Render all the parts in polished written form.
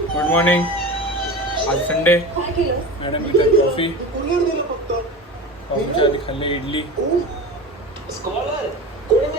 Good morning. आज Sunday. Madam इथे coffee. कॉफीच्या आधी खाल्ली इडली.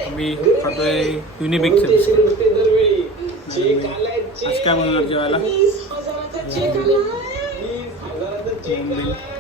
आम्ही खातोय युनिबिकचं बिस्किट. आज काय बनवणार जेवायला?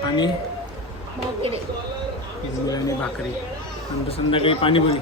आणि इडली आणि भाकरी. नंतर संध्याकाळी पाणीपुरी.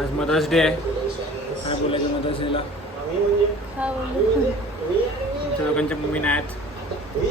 आज मदर्स डे आहे. काय बोलायचं मदर्स डेला? तुमच्या दोघांच्या मम्मी नाही आहेत.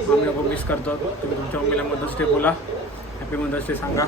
आम्ही लोक मिस करतो. तुम्ही तुमच्या मम्मीला मदर्स डे बोला. हॅपी मदर्स डे सांगा.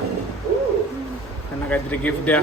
त्यांना काहीतरी गिफ्ट द्या.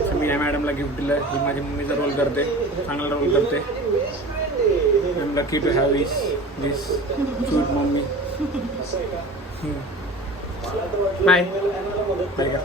तसं मी या मॅडमला गिफ्ट दिलं. ही माझी मम्मीचा रोल करते, चांगला रोल करते. I am lucky to have this sweet mummy. Bye bye का.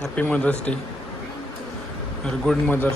Happy mother's day. Your good mother.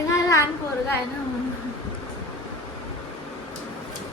लहान पोरगा आहे ना म्हणून.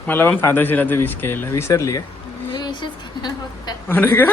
मला पण फादर्स डेला विश केलेलं. विसरली काय? मी विशेष केला फक्त. अरे का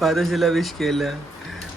फादर्स डेला विश केलं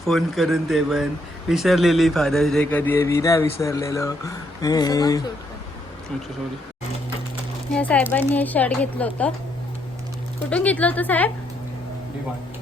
फोन करून. ते पण विसरलेली फादर्स डे कधी आहे. मी नाही विसरलेलो. अच्छा सॉरी. या साहेबांनी हे शर्ट घेतलं होतं. कुठून घेतलं होतं साहेब?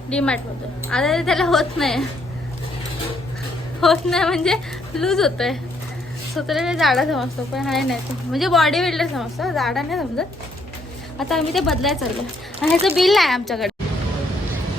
डीमार्ट मधून. आता त्याला होत नाही म्हणजे लूज होतोय. स्वतःला जाडा समजतो पण हाय नाही, म्हणजे बॉडी बिल्डर समजतो, जाडा नाही समजत. आता आम्ही ते बदलायला चाललो. आणि ह्याचं बिल नाही आमच्याकडे.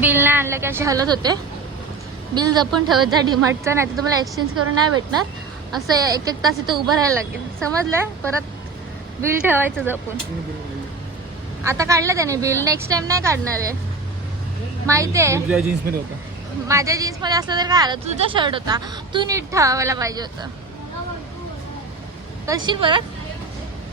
बिल नाही आणलं की असे हलत होते. बिल जपून ठेवत जा डीमार्टचं, नाही तर तुम्हाला एक्सचेंज करून नाही भेटणार. असं एक एक तास इथं उभं राहायला लागेल, समजलंय. परत बिल ठेवायचं जपून. आता काढलं त्याने बिल, नेक्स्ट टाइम नाही काढणार आहे माहिती आहे. जीन्स मध्ये होता. माझ्या जीन्स मध्ये असलं तर काय आलं, तुझा शर्ट होता, तू नीट ठेवायला पाहिजे होतं. करशील परत?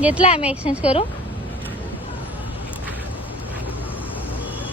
घेतला आम्ही एक्सचेंज करू.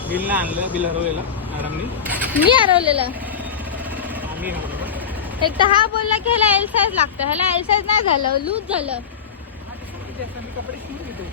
बिल नाही आणलं. बिल हरवलेलं मॅडमनी. मी हरवलेलं. आम्ही हरवलं. एक तर हा बोलला की ह्याला एल साईज लागतं, ह्याला एल साईज नाही झालं, लूज झालं. कपडे शिवून घेतो.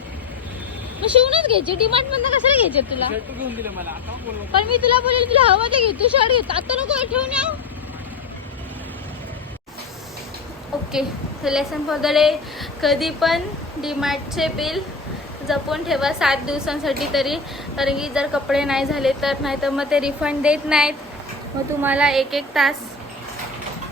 मग शिवूनच घ्यायची. डिमांड मधनं कशाला घ्यायचे तुला? शर्ट घेऊन दिलं मला. आता बोलवा. पण मी तुला बोलेल तुला हवं ते घे, तू शर्ट घेतो. आता नको ठेवून या. Okay, lesson for the day. कधी पण डीमार्टचे बिल जपून ठेवा 7 दिवसांसाठी तरी. कारण की जर कपडे नाही झाले तर, नाही तर मग ते रिफंड देत नाहीत. मग तुम्हाला एक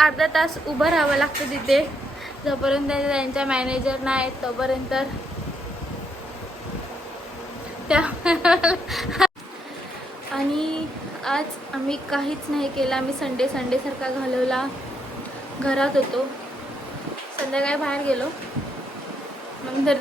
अर्धा तास उभं राहावं लागतं तिथे, जोपर्यंत त्यांच्या मॅनेजर नाही तोपर्यंत. आणि आज आम्ही काहीच नाही केलं. आम्ही संडे सारखा घालवला. घरात होतो. संध्याकाळी बाहेर गेलो. नंतर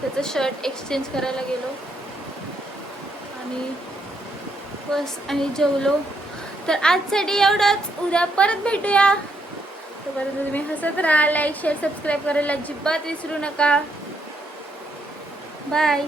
त्याचं शर्ट एक्सचेंज करायला गेलो आणि बस, आणि जेवलो. तर आजसाठी एवढंच. उद्या परत भेटूया. तोपर्यंत तुम्ही हसत राहा. लाईक शेअर सबस्क्राईब करायला अजिबात विसरू नका. बाय.